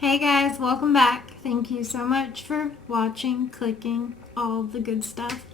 Hey guys, welcome back. Thank you so much for watching, clicking, all the good stuff.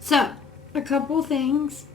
So, a couple things.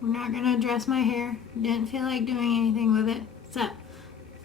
We're not going to address my hair. Didn't feel like doing anything with it. So,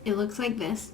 it looks like this.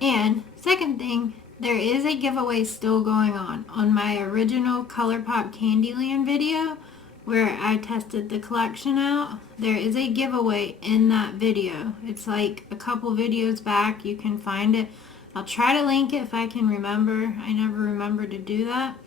And, second thing, there is a giveaway still going on my original ColourPop Candyland video where I tested the collection out. There is a giveaway in that video. It's like a couple videos back. You can find it. I'll try to link it if I can remember. I never remember to do that.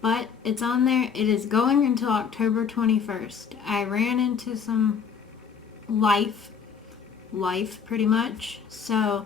But it's on there. It is going until October 21st. I ran into some life pretty much. So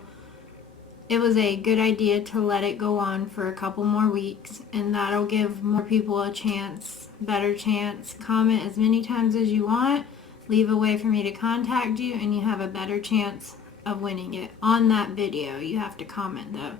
it was a good idea to let it go on for a couple more weeks, and that'll give more people a chance, better chance. Comment as many times as you want, leave a way for me to contact you, and you have a better chance of winning it. On that video, you have to comment though,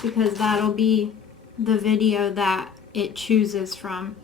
because that'll be the video that it chooses from.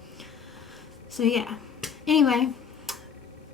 So yeah, anyway,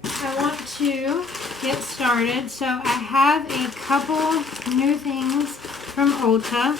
I want to get started. So I have a couple new things from Ulta.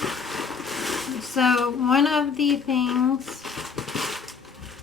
So one of the things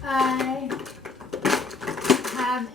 I have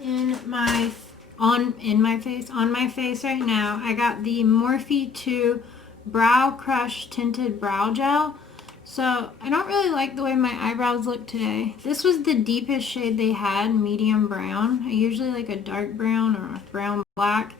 on my face right now, I got the Morphe 2 Brow Crush Tinted Brow Gel. So I don't really like the way my eyebrows look today. This was the deepest shade they had, medium brown. I usually like a dark brown or a brown black,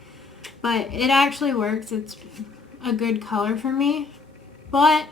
but it actually works. It's a good color for me. But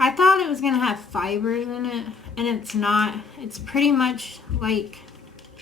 I thought it was going to have fibers in it, and it's not. It's pretty much like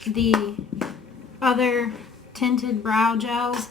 the other tinted brow gels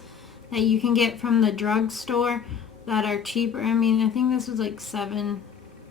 that you can get from the drugstore that are cheaper. I mean, I think this was like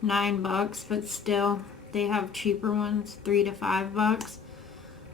$9, but still they have cheaper ones, $3 to $5.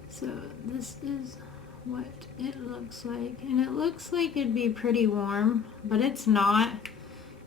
So this is what it looks like, and it looks like it'd be pretty warm, but it's not.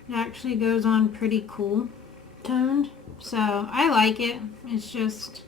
It actually goes on pretty cool toned, so I like it. It's just,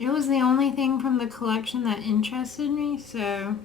it was the only thing from the collection that interested me. So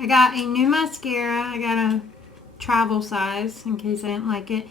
I got a new mascara. I got a travel size in case I didn't like it.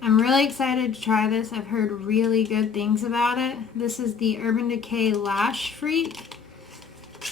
I'm really excited to try this. I've heard really good things about it. This is the Urban Decay Lash Freak.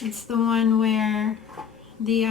It's the one where the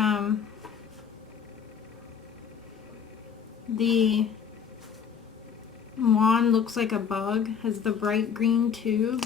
wand looks like a bug, has the bright green tube.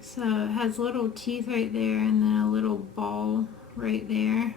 So it has little teeth right there and then a little ball right there.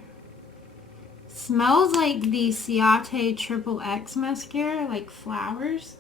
Smells like the Ciate Triple X mascara, like flowers.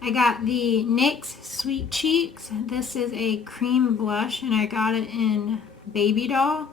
I got the NYX Sweet Cheeks. This is a cream blush, and I got it in Baby Doll.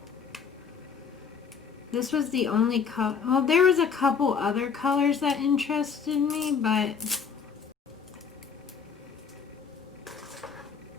This was the only color. Well, there was a couple other colors that interested me, but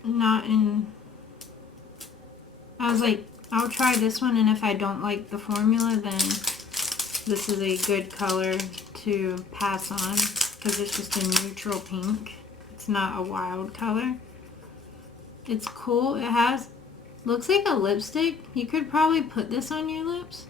not in. I was like, I'll try this one, and if I don't like the formula, then this is a good color to pass on, because it's just a neutral pink. It's not a wild color. It's cool. It has, looks like a lipstick. You could probably put this on your lips.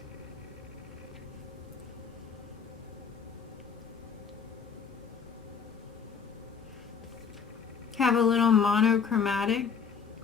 Have a little monochromatic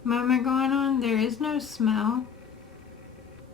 moment going on. There is no smell.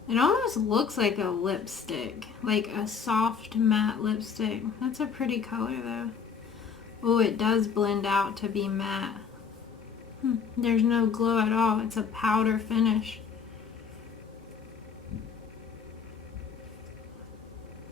It almost looks like a lipstick, like a soft matte lipstick. That's a pretty color though. Oh, it does blend out to be matte. There's no glow at all. It's a powder finish.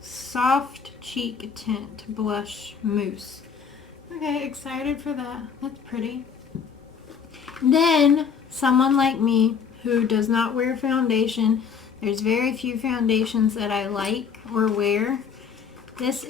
Soft cheek tint blush mousse. Okay, excited for that. That's pretty. Then, someone like me who does not wear foundation, there's very few foundations that I like or wear. This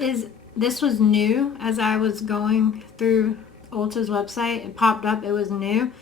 was new as I was going through Ulta's website. It popped up, it was new.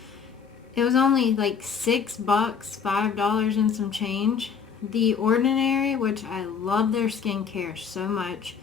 It was only like $6, $5 and some change. The Ordinary, which I love their skincare so much.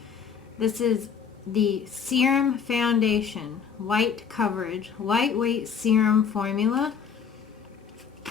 This is the Serum Foundation Light Coverage Lightweight Serum Formula.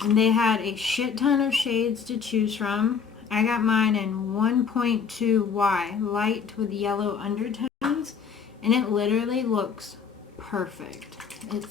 And they had a shit ton of shades to choose from. I got mine in 1.2Y, light with yellow undertones, and it literally looks perfect. It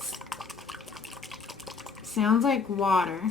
sounds like water.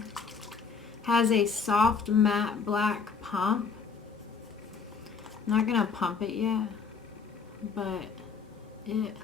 Has a soft matte black pump. I'm not gonna pump it yet, but it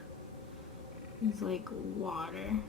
is like water.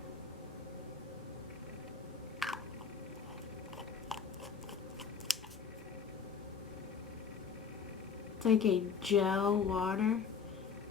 It's like a gel water.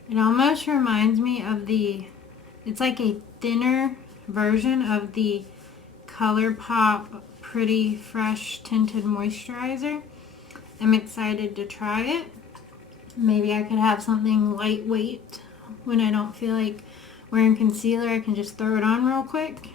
It almost reminds me of it's like a thinner version of the ColourPop Pretty Fresh Tinted Moisturizer. I'm excited to try it. Maybe I could have something lightweight when I don't feel like wearing concealer. I can just throw it on real quick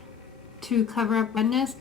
to cover up redness,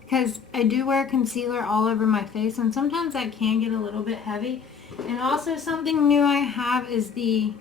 because I do wear concealer all over my face and sometimes that can get a little bit heavy. And also something new I have is the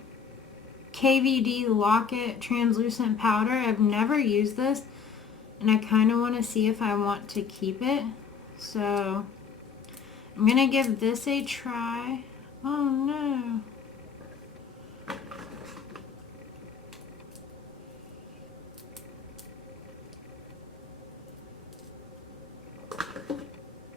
KVD Lock-It Translucent Powder. I've never used this and I kind of want to see if I want to keep it. So I'm going to give this a try. Oh no.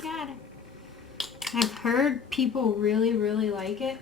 Got it. I've heard people really like it.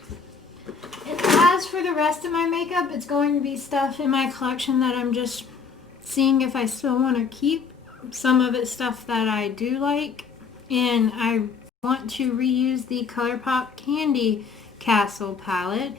And as for the rest of my makeup, it's going to be stuff in my collection that I'm just seeing if I still want to keep. Some of it's stuff that I do like. And I want to reuse the ColourPop Candy Castle palette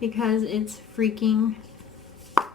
because it's freaking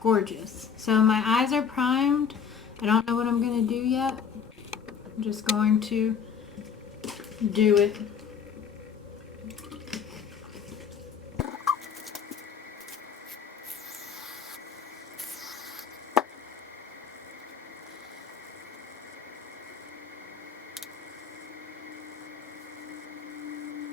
gorgeous. So my eyes are primed. I don't know what I'm going to do yet. I'm just going to do it.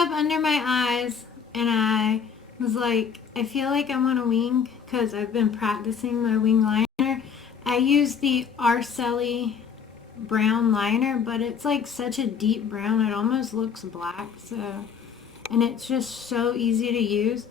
up under my eyes and I was like, I feel like I want a wing because I've been practicing my wing liner. I use the Arcelli brown liner, but it's like such a deep brown it almost looks black, so, and it's just so easy to use.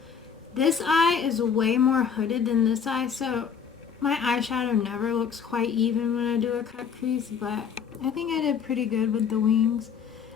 This eye is way more hooded than this eye, so my eyeshadow never looks quite even when I do a cut crease, but I think I did pretty good with the wings.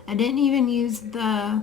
I didn't even use the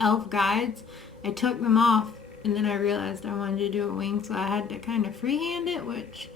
elf guides. I took them off and then I realized I wanted to do a wing, so I had to kind of freehand it, which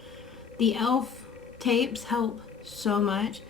the elf tapes help so much.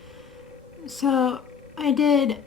So I did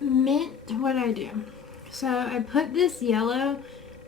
mint, what I do? So I put this yellow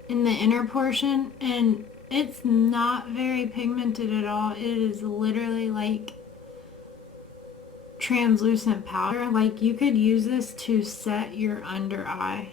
in the inner portion and it's not very pigmented at all. It is literally like translucent powder. Like you could use this to set your under eye.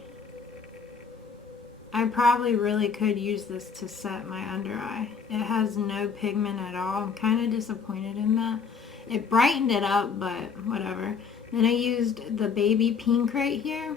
I probably really could use this to set my under eye. It has no pigment at all. I'm kind of disappointed in that. It brightened it up, but whatever. Then I used the baby pink right here.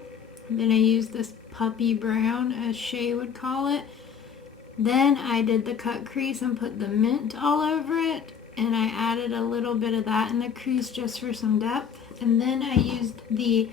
Then I used this puppy brown, as Shay would call it. Then I did the cut crease and put the mint all over it. And I added a little bit of that in the crease just for some depth. And then I used the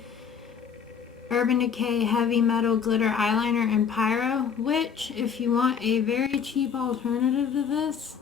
Urban Decay Heavy Metal Glitter Eyeliner in Pyro, which, if you want a very cheap alternative to this,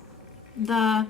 the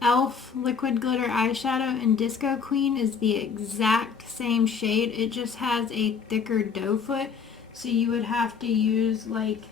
Elf Liquid Glitter Eyeshadow in Disco Queen is the exact same shade. It just has a thicker doe foot, so you would have to use like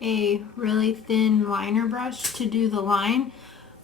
a really thin liner brush to do the line,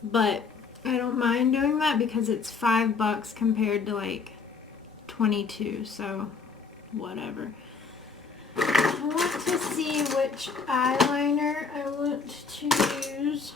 but I don't mind doing that because it's $5 compared to like 22, so whatever. I want to see which eyeliner I want to use.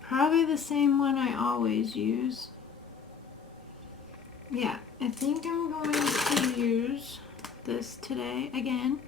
Probably the same one I always use. Yeah, I think I'm going to use this today again.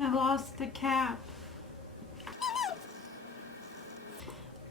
I lost the cap.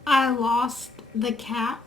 I lost the cap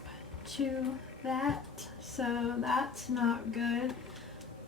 to that, so that's not good.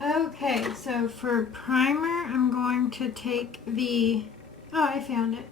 Okay, so for primer, I'm going to take the, oh, I found it.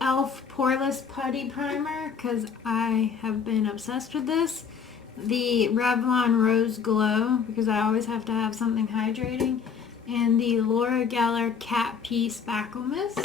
Elf Poreless Putty Primer, because I have been obsessed with this. The Revlon Rose Glow, because I always have to have something hydrating. And the Laura Geller Cat Pee Spackle Mist.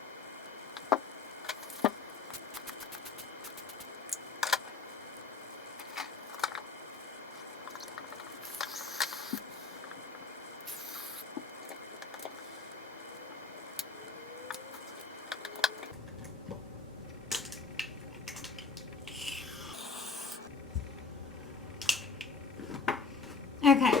Okay,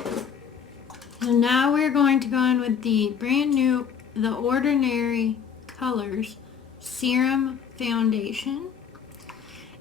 so now we're going to go in with the brand new The Ordinary Colors Serum Foundation.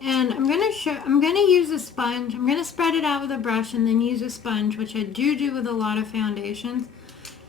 And I'm gonna use a sponge. I'm gonna spread it out with a brush and then use a sponge, which I do with a lot of foundations.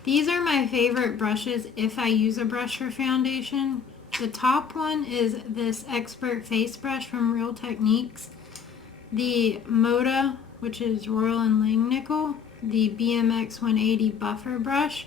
These are my favorite brushes if I use a brush for foundation. The top one is this Expert Face Brush from Real Techniques. The Moda, which is Royal and Langnickel. The BMX 180 Buffer Brush.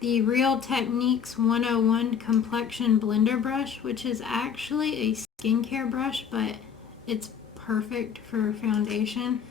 The Real Techniques 101 Complexion Blender Brush, which is actually a skincare brush, but it's perfect for foundation.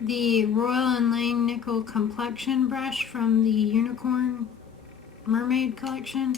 The Royal and Langnickel Complexion Brush from the Unicorn Mermaid collection.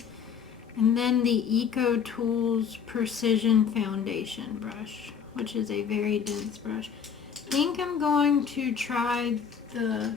And then the Eco Tools Precision Foundation Brush, which is a very dense brush. I think I'm going to try the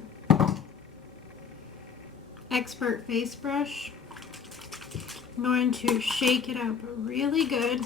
Expert Face Brush. I'm going to shake it up really good.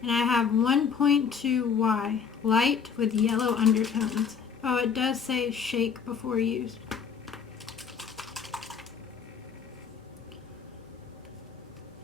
And I have 1.2Y, light with yellow undertones. Oh, it does say shake before use.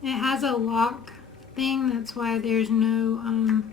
It has a lock thing, that's why there's no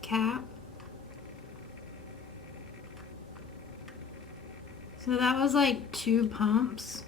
cap. So that was like 2 pumps.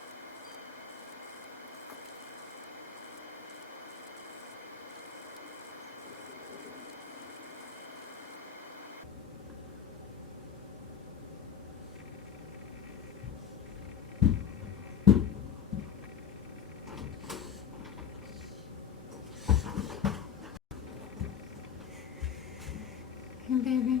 Hey, baby.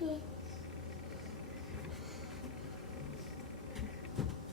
Hey.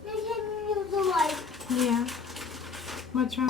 They can use the light. Yeah. What's wrong?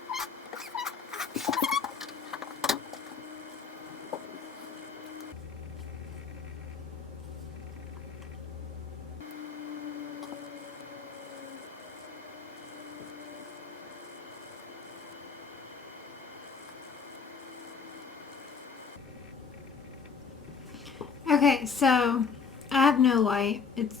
Okay, so I have no light. It's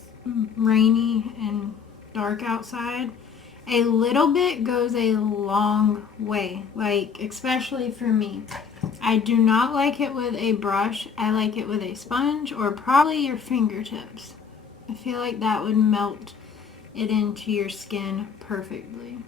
rainy and dark outside. A little bit goes a long way, like especially for me. I do not like it with a brush. I like it with a sponge or probably your fingertips. I feel like that would melt it into your skin perfectly.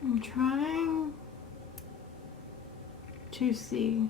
I'm trying to see.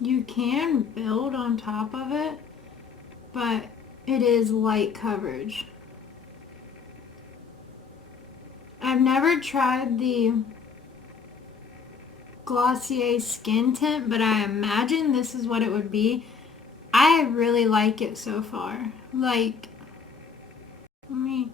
You can build on top of it, but it is light coverage. I've never tried the Glossier Skin Tint, but I imagine this is what it would be. I really like it so far. Like, let me...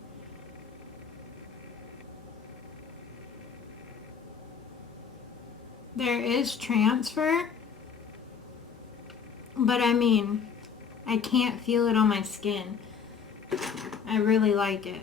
There is transfer, but I mean, I can't feel it on my skin. I really like it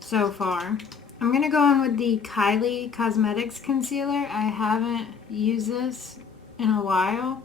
so far. I'm going to go on with the Kylie Cosmetics Concealer. I haven't used this in a while,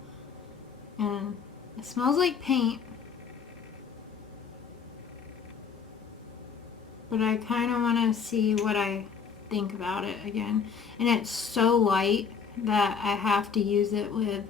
and it smells like paint. But I kind of want to see what I think about it again. And it's so light that I have to use it with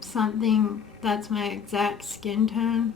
something that's my exact skin tone.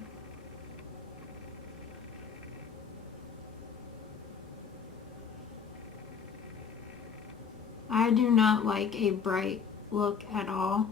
I do not like a bright look at all.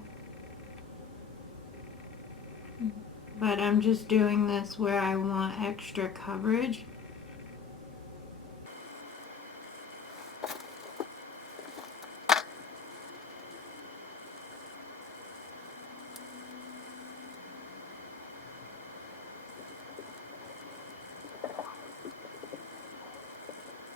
But I'm just doing this where I want extra coverage.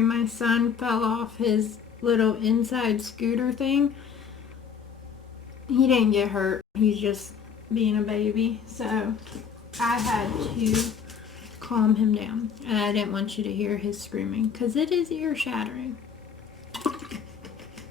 My son fell off his little inside scooter thing. He didn't get hurt. He's just being a baby. So I had to calm him down. And I didn't want you to hear his screaming because it is ear shattering.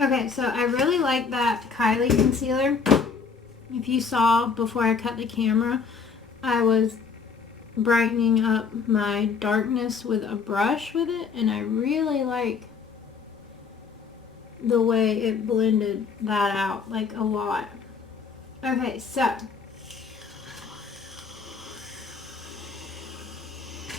Okay, so I really like that Kylie concealer. If you saw before I cut the camera, I was brightening up my darkness with a brush with it, and I really like the way it blended that out, like a lot. Okay, so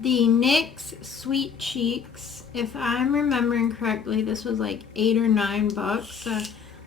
the NYX Sweet Cheeks, if I'm remembering correctly, this was like $8 or $9. So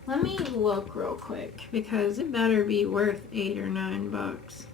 let me look real quick because it better be worth $8 or $9.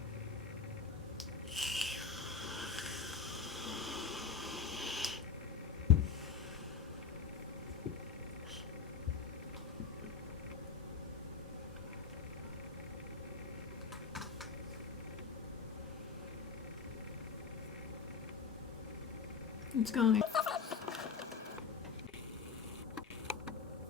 It's going.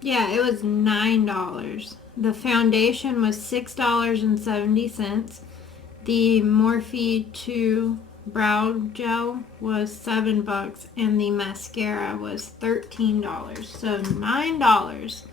Yeah, it was $9. The foundation was $6.70. The Morphe 2 brow gel was $7, and the mascara was $13. So $9.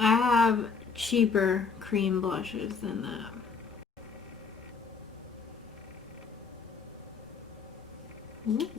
I have cheaper cream blushes than that. Ooh.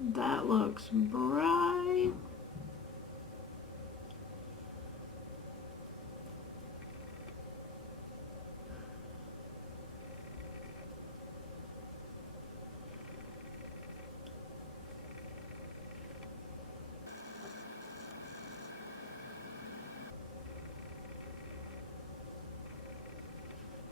That looks bright.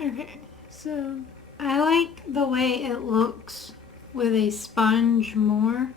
Okay, so I like the way it looks with a sponge more,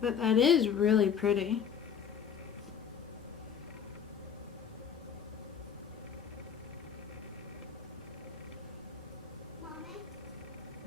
but that is really pretty.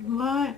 What?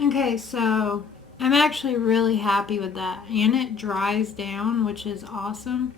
Okay, so I'm actually really happy with that, and it dries down, which is awesome.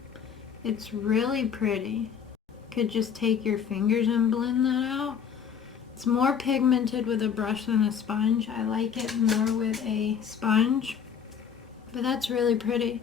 It's really pretty. Could just take your fingers and blend that out. It's more pigmented with a brush than a sponge. I like it more with a sponge, but that's really pretty.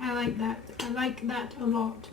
I like that. I like that a lot.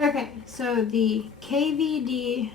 Okay, so the KVD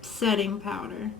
setting powder.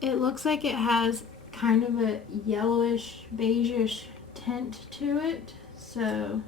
It looks like it has kind of a yellowish, beigeish tint to it. So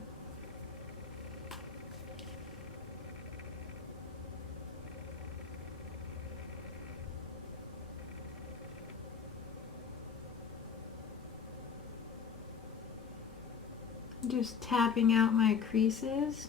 just tapping out my creases.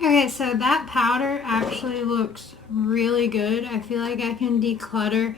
Okay, so that powder actually looks really good. I feel like I can declutter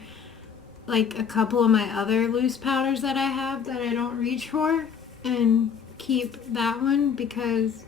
like a couple of my other loose powders that I have that I don't reach for and keep that one because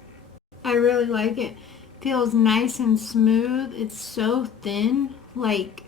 I really like it. Feels nice and smooth. It's so thin. Like,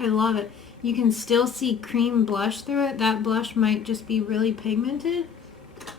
I love it. You can still see cream blush through it. That blush might just be really pigmented,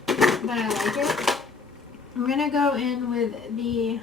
but I like it. I'm going to go in with the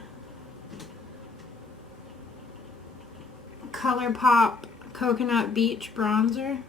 ColourPop Coconut Beach Bronzer.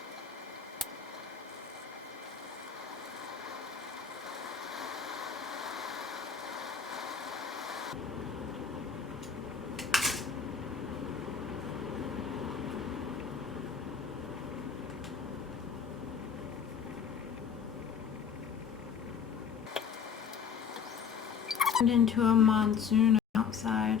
Turned into a monsoon outside.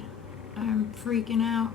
I'm freaking out.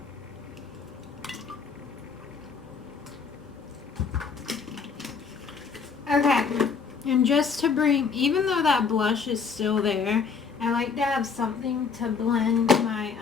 Okay, and just to bring, even though that blush is still there, I like to have something to blend my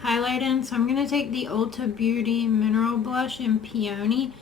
highlight in. So I'm going to take the Ulta Beauty Mineral Blush in Peony.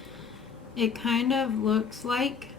It kind of looks like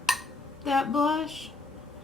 that blush.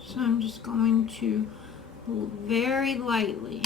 So I'm just going to very lightly.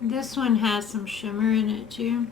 This one has some shimmer in it too.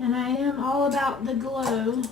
And I am all about the glow.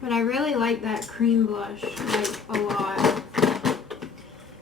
But I really like that cream blush, like, a lot.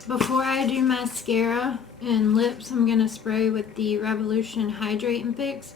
Before I do mascara and lips, I'm going to spray with the Revolution Hydrate and Fix.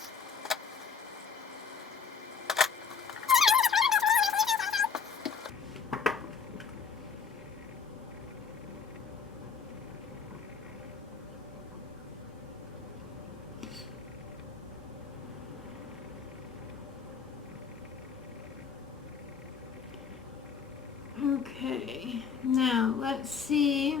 Okay, now let's see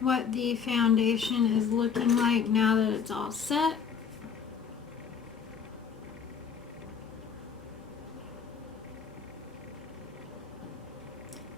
what the foundation is looking like now that it's all set.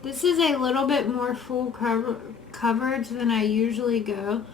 This is a little bit more full coverage than I usually go,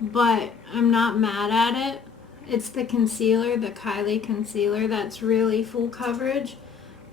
but I'm not mad at it. It's the concealer, the Kylie concealer, that's really full coverage,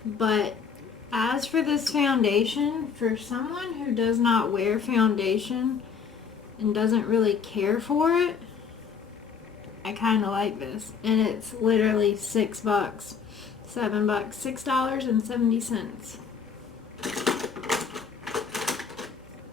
but As for this foundation, for someone who does not wear foundation and doesn't really care for it, I kind of like this. And it's literally $6, $7, $6.70.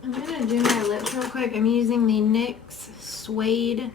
I'm going to do my lips real quick. I'm using the NYX suede,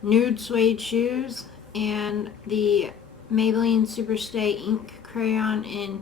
nude suede shoes and the Maybelline Superstay ink crayon in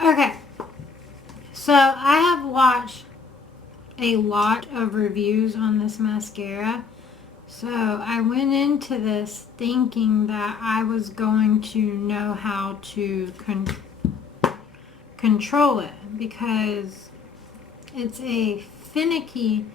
Okay, so I have watched a lot of reviews on this mascara. So I went into this thinking that I was going to know how to control it because it's a finicky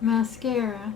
mascara.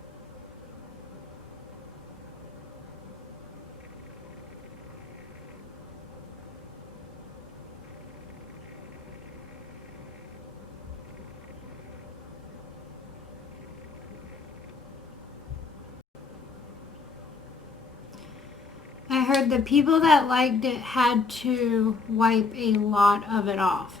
I heard the people that liked it had to wipe a lot of it off.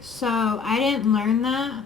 So I didn't learn that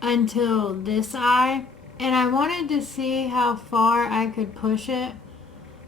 until this eye. And I wanted to see how far I could push it.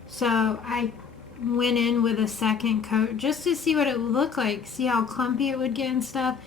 So I went in with a second coat just to see what it would look like. See how clumpy it would get and stuff.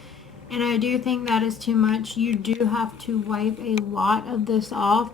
And I do think that is too much. You do have to wipe a lot of this off.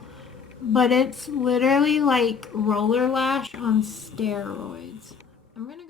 But it's literally like roller lash on steroids. I'm gonna go.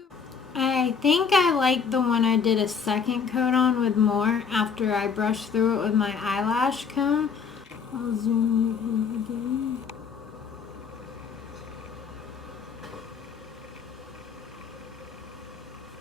I think I like the one I did a second coat on with more after I brushed through it with my eyelash comb. I'll zoom in again.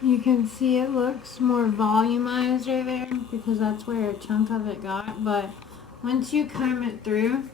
You can see it looks more volumized right there because that's where a chunk of it got. But once you comb it through,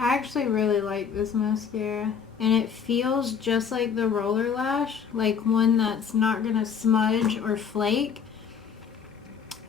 I actually really like this mascara, and it feels just like the roller lash, like one that's not gonna smudge or flake.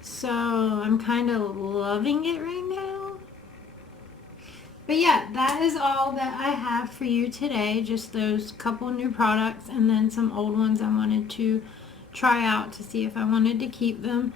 So I'm kind of loving it right now. But yeah, that is all that I have for you today. Just those couple new products and then some old ones I wanted to try out to see if I wanted to keep them.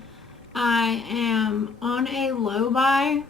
I am on a low buy.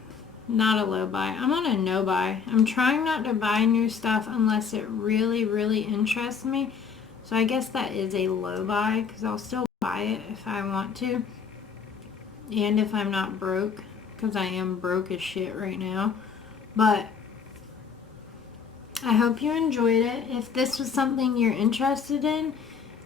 Not a low buy. I'm on a no buy. I'm trying not to buy new stuff unless it really, really interests me. So I guess that is a low buy because I'll still buy it if I want to. And if I'm not broke, because I am broke as shit right now. But I hope you enjoyed it. If this was something you're interested in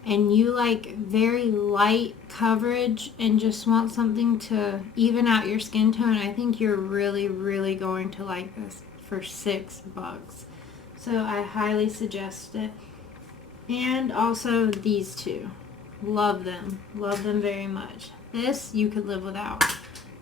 and you like very light coverage and just want something to even out your skin tone, I think you're really, really going to like this for $6. So I highly suggest it. And also these two. Love them. Love them very much. This you could live without.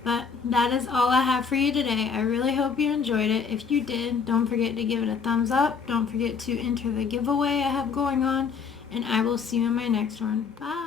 But that is all I have for you today. I really hope you enjoyed it. If you did, don't forget to give it a thumbs up. Don't forget to enter the giveaway I have going on. And I will see you in my next one. Bye.